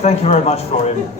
Thank you very much, Florian.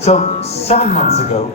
So, 7 months ago,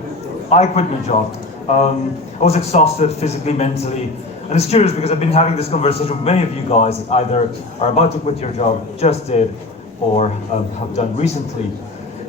I quit my job. I was exhausted physically, mentally, and it's curious because I've been having this conversation with many of you guys that either are about to quit your job, just did, or have done recently.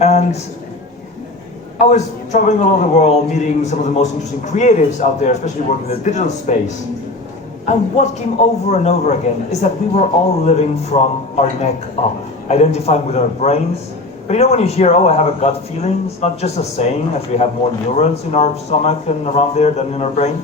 And I was traveling all over the world, meeting some of the most interesting creatives out there, especially working in the digital space. And what came over and over again is that we were all living from our neck up, identifying with our brains. But you know when you hear, oh, I have a gut feeling, it's not just a saying, as we have more neurons in our stomach and around there than in our brain.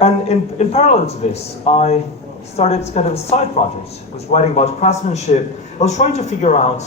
And in parallel to this, I started kind of a side project. I was writing about craftsmanship. I was trying to figure out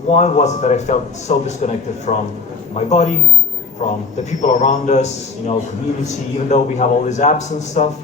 why was it that I felt so disconnected from my body, from the people around us, you know, community, even though we have all these apps and stuff.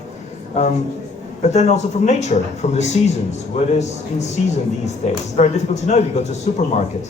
But then also from nature, from the seasons, what is in season these days. It's very difficult to know if you go to a supermarket.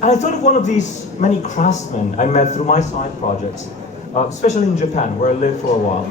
And I thought of one of these many craftsmen I met through my side projects, especially in Japan, where I lived for a while.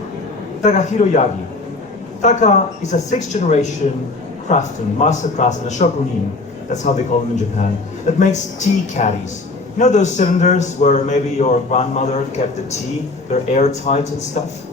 Takahiro Yagi. Taka is a 6th generation craftsman, master craftsman, a shokunin, that's how they call them in Japan, that makes tea caddies. You know those cylinders where maybe your grandmother kept the tea, they're airtight and stuff?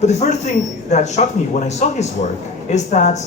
But the first thing that shocked me when I saw his work is that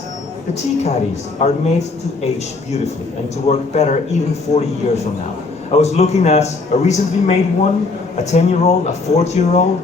the tea caddies are made to age beautifully and to work better even 40 years from now. I was looking at a recently made one, a 10-year-old, a 40-year-old,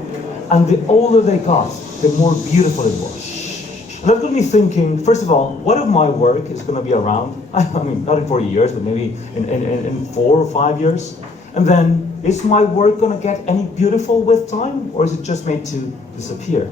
and the older they got, the more beautiful it was. And that got me thinking, first of all, what of my work is going to be around? I mean, not in 40 years, but maybe in 4 or 5 years. And then, is my work going to get any beautiful with time, or is it just made to disappear?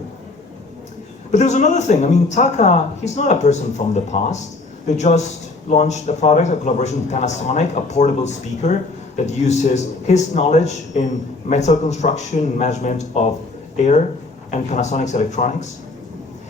But there's another thing. I mean, Taka, he's not a person from the past. They just launched a product, a collaboration with Panasonic, a portable speaker that uses his knowledge in metal construction, management of air, and Panasonic's electronics.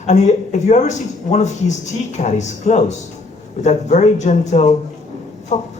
And if you ever see one of his tea caddies close, with that very gentle pop,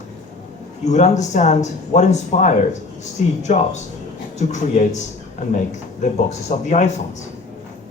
you would understand what inspired Steve Jobs to create and make the boxes of the iPhones.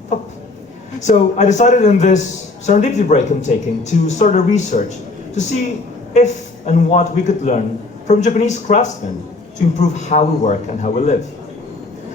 Pop. So I decided in this serendipity break I'm taking to start a research to see if and what we could learn from Japanese craftsmen to improve how we work and how we live.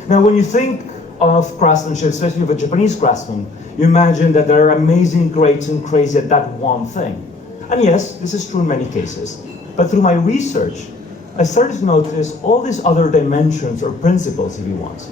Now, when you think of craftsmanship, especially of a Japanese craftsman, you imagine that they're amazing, great, and crazy at that one thing. And yes, this is true in many cases. But through my research, I started to notice all these other dimensions or principles, if you want.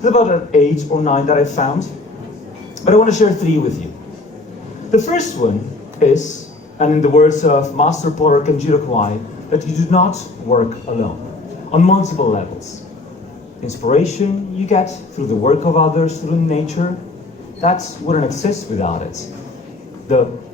There's about 8 or 9 that I found, but I want to share 3 with you. The first one is, and in the words of Master Porter Kenjiro Kawai, that you do not work alone, on multiple levels. Inspiration you get through the work of others, through nature, that wouldn't exist without it.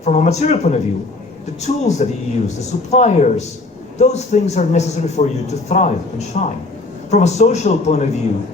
From a material point of view, the tools that you use, the suppliers, those things are necessary for you to thrive and shine. From a social point of view,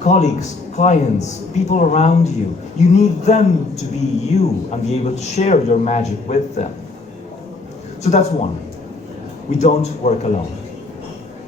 colleagues, clients, people around you, you need them to be you and be able to share your magic with them. So that's one. We don't work alone.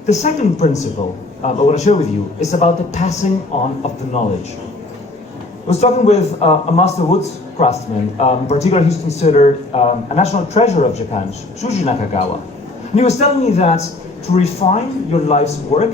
The second principle I want to share with you is about the passing on of the knowledge. I was talking with a master wood craftsman, in particular he's considered a national treasure of Japan, Shuji Nakagawa. And he was telling me that to refine your life's work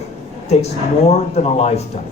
takes more than a lifetime.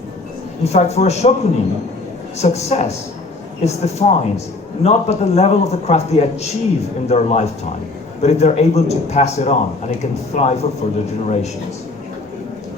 In fact, for a shokunin, success is defined not by the level of the craft they achieve in their lifetime, but if they're able to pass it on and it can thrive for further generations.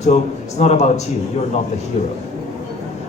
So it's not about you, you're not the hero.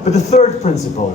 But the third principle,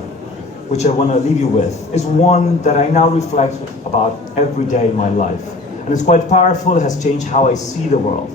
which I want to leave you with, is one that I now reflect about every day in my life. And it's quite powerful, it has changed how I see the world.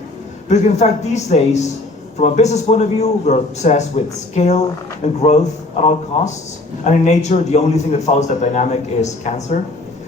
Because in fact, these days, from a business point of view, we're obsessed with scale and growth at all costs. And in nature, the only thing that follows that dynamic is cancer.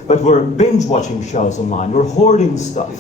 But we're binge watching shows online, we're hoarding stuff.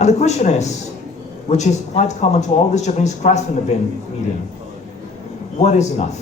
And the question is, which is quite common to all these Japanese craftsmen I've been meeting, what is enough?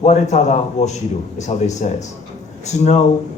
Waretada wo shiru is how they say it. To know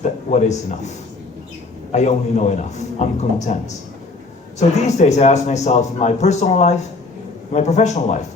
that what is enough. I only know enough. I'm content. So these days I ask myself in my personal life, in my professional life,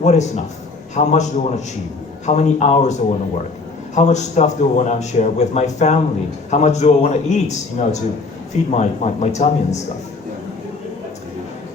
what is enough? How much do I want to achieve? How many hours do I want to work? How much stuff do I want to share with my family? How much do I want to eat, to feed my tummy and stuff?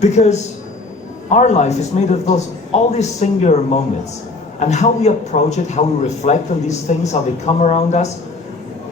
Because our life is made of all these singular moments, and how we approach it, how we reflect on these things, how they come around us,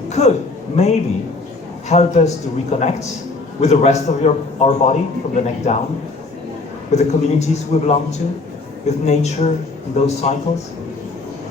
could maybe help us to reconnect with the rest of our body from the neck down, with the communities we belong to, with nature and those cycles.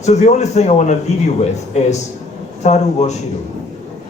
So the only thing I want to leave you with is Taru wo shiru,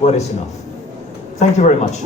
what is enough. Thank you very much.